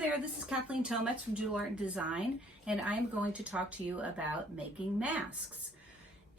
there, this is Kathleen Tometz from Doodle Art and Design, and I'm going to talk to you about making masks.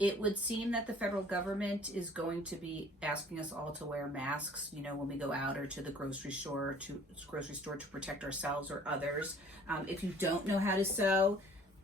It would seem that the federal government is going to be asking us all to wear masks, you know, when we go out or to the grocery store to protect ourselves or others. If you don't know how to sew,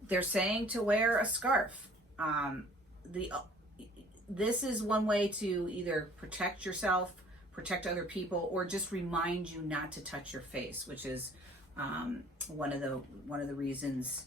they're saying to wear a scarf. This is one way to either protect yourself, protect other people, or just remind you not to touch your face, which is one of the reasons,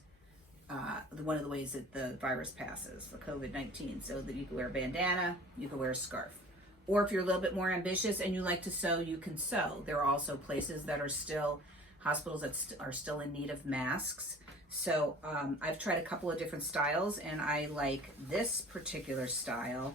one of the ways that the virus passes, the COVID-19. So that you can wear a bandana, you can wear a scarf, or if you're a little bit more ambitious and you like to sew, you can sew. There are also places that are still hospitals that are still in need of masks. So I've tried a couple of different styles, and I like this particular style.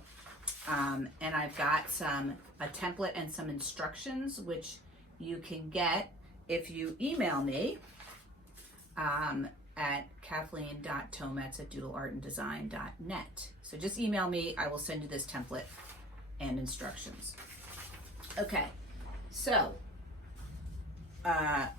And I've got a template and some instructions, which you can get if you email me at kathleen.tometz@doodleartanddesign.net. So just email me, I will send you this template and instructions. Okay, so I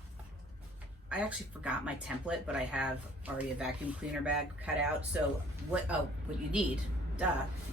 actually forgot my template, but I have already a vacuum cleaner bag cut out. So what you need,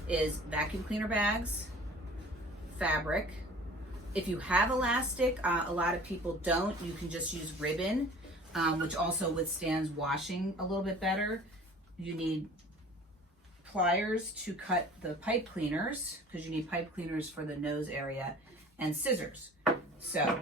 is vacuum cleaner bags, fabric. If you have elastic, a lot of people don't. You can just use ribbon, which also withstands washing a little bit better. You need pliers to cut the pipe cleaners, because you need pipe cleaners for the nose area, and scissors. So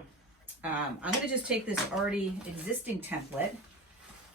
I'm going to just take this already existing template,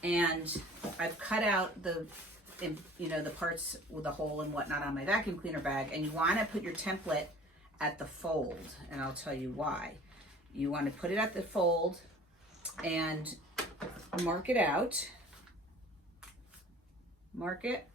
and I've cut out the parts with the hole and whatnot on my vacuum cleaner bag. And you want to put your template at the fold, and I'll tell you why. You want to put it at the fold and mark it out. Mark it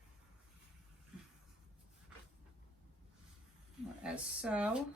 as so.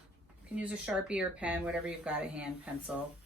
You can use a Sharpie or a pen, whatever you've got, a hand pencil.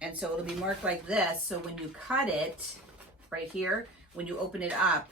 And so it'll be marked like this. So when you cut it right here, when you open it up,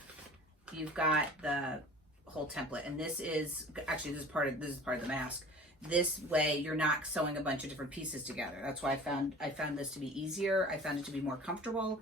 you've got the whole template. And this is actually, this is part of the mask. This way you're not sewing a bunch of different pieces together. That's why I found this to be easier. I found it to be more comfortable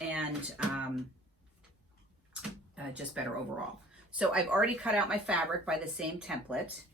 and just better overall. So I've already cut out my fabric by the same template.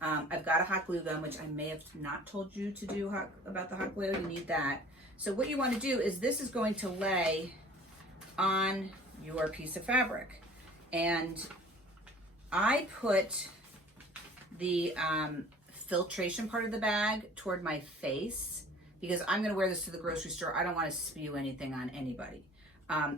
I've got a hot glue gun, which I may have not told you to do about the hot glue. You need that. So what you want to do is, this is going to lay on your piece of fabric. And I put the filtration part of the bag toward my face, because I'm going to wear this to the grocery store. I don't want to spew anything on anybody.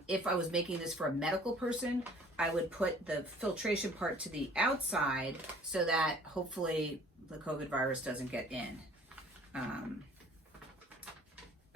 If I was making this for a medical person, I would put the filtration part to the outside so that hopefully the COVID virus doesn't get in.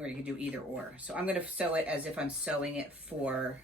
Or you can do either or. So I'm going to sew it as if I'm sewing it for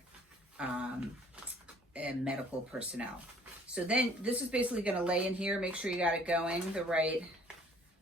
medical personnel. So then this is basically going to lay in here. Make sure you got it going the right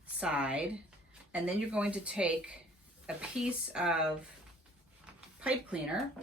side. And then you're going to take a piece of pipe cleaner,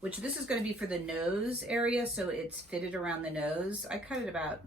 which this is going to be for the nose area, so it's fitted around the nose. I cut it about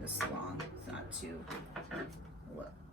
this long. It's not too,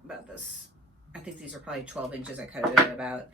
about this. I think these are probably 12 inches. I cut it at about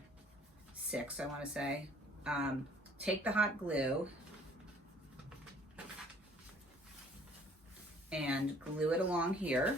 6, I want to say. Take the hot glue and glue it along here.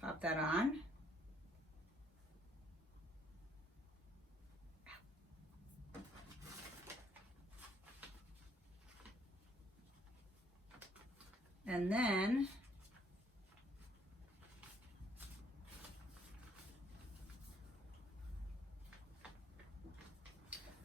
Pop that on. And then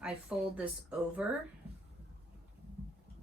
I fold this over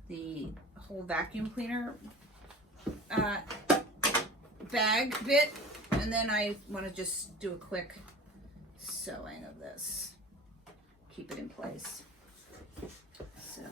the whole vacuum cleaner bag bit, and then I want to just do a quick sewing of this, keep it in place. So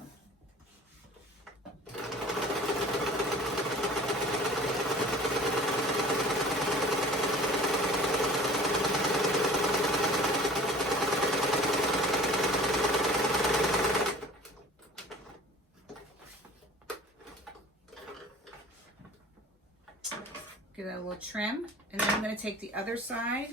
Give that a little trim. And then I'm going to take the other side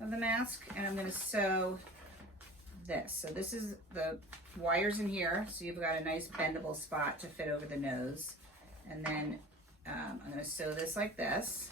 of the mask and I'm going to sew this. So this is the wires in here. So you've got a nice bendable spot to fit over the nose. And then I'm going to sew this like this.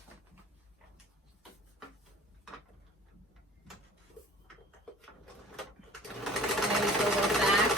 Then we go a little back,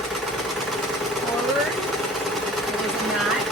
forward. So there's a knot.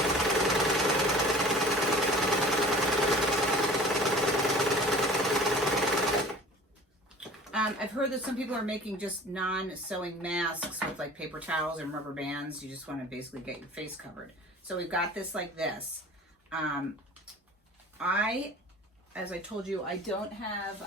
I've heard that some people are making just non-sewing masks with like paper towels and rubber bands. You just want to basically get your face covered. So we've got this like this. As I told you, I don't have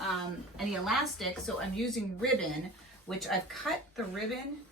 any elastic, so I'm using ribbon, which I've cut the ribbon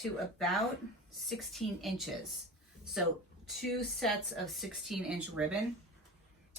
to about 16 inches. So 2 sets of 16-inch ribbon.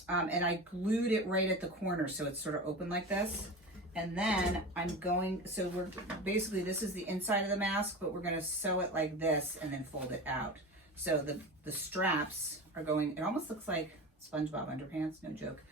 And I glued it right at the corner so it's sort of open like this. And then I'm going, so we're basically, this is the inside of the mask, but we're gonna sew it like this and then fold it out. So the straps are going, it almost looks like SpongeBob underpants, no joke.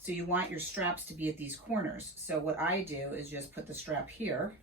So you want your straps to be at these corners. So what I do is just put the strap here,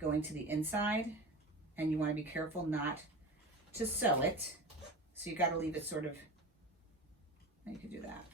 going to the inside, and you wanna be careful not to sew it. So you gotta leave it sort of, you can do that.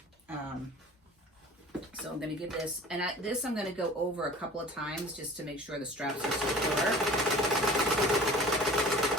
So I'm gonna give this, and this I'm gonna go over a couple of times just to make sure the straps are secure.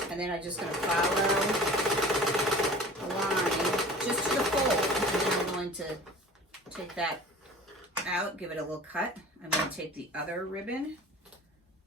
And then I'm just gonna follow the line just to the fold. And then I'm going to take that out, give it a little cut. I'm gonna take the other ribbon,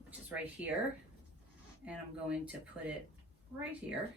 which is right here, and I'm going to put it right here.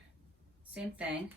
Same thing.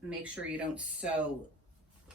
Make sure you don't sew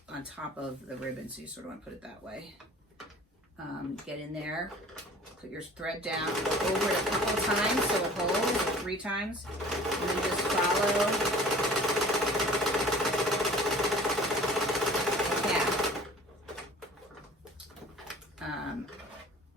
on top of the ribbon, so you sort of want to put it that way. Get in there, put your thread down, go over it a couple of times so it holds, or 3 times, and then just follow the cap. And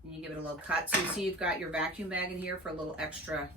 you give it a little cut. So you see you've got your vacuum bag in here for a little extra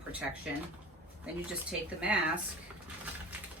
protection. Then you just take the mask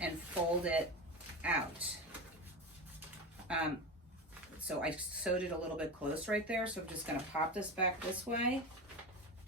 and fold it out. So I sewed it a little bit close right there, so I'm just gonna pop this back this way.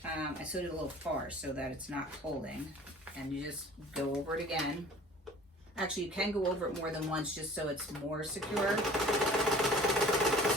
I sewed it a little far so that it's not holding, and you just go over it again. Actually, you can go over it more than once just so it's more secure. So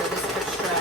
this extra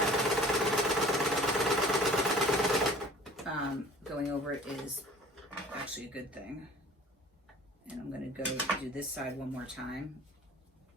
going over it is actually a good thing. And I'm gonna go do this side one more time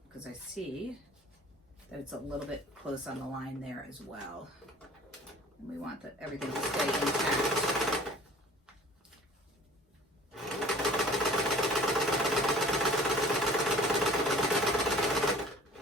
because I see that it's a little bit close on the line there as well. And we want everything to stay intact.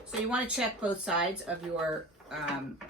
So you want to check both sides of your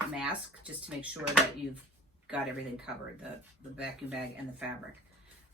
mask just to make sure that you've got everything covered, the vacuum bag and the fabric.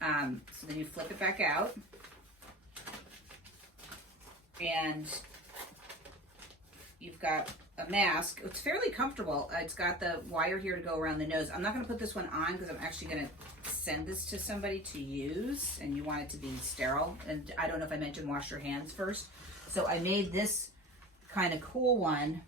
So then you flip it back out. And you've got a mask. It's fairly comfortable. It's got the wire here to go around the nose. I'm not going to put this one on because I'm actually going to send this to somebody to use, and you want it to be sterile. And I don't know if I mentioned wash your hands first. So I made this kind of cool one,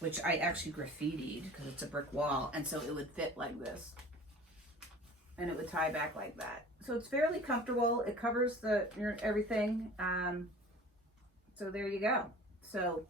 which I actually graffitied because it's a brick wall, and so it would fit like this. And it would tie back like that. So it's fairly comfortable. It covers everything. So there you go. So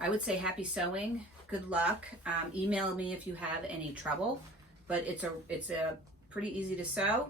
I would say happy sewing. Good luck. Email me if you have any trouble. But it's a pretty easy to sew,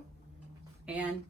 and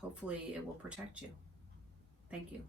hopefully it will protect you. Thank you.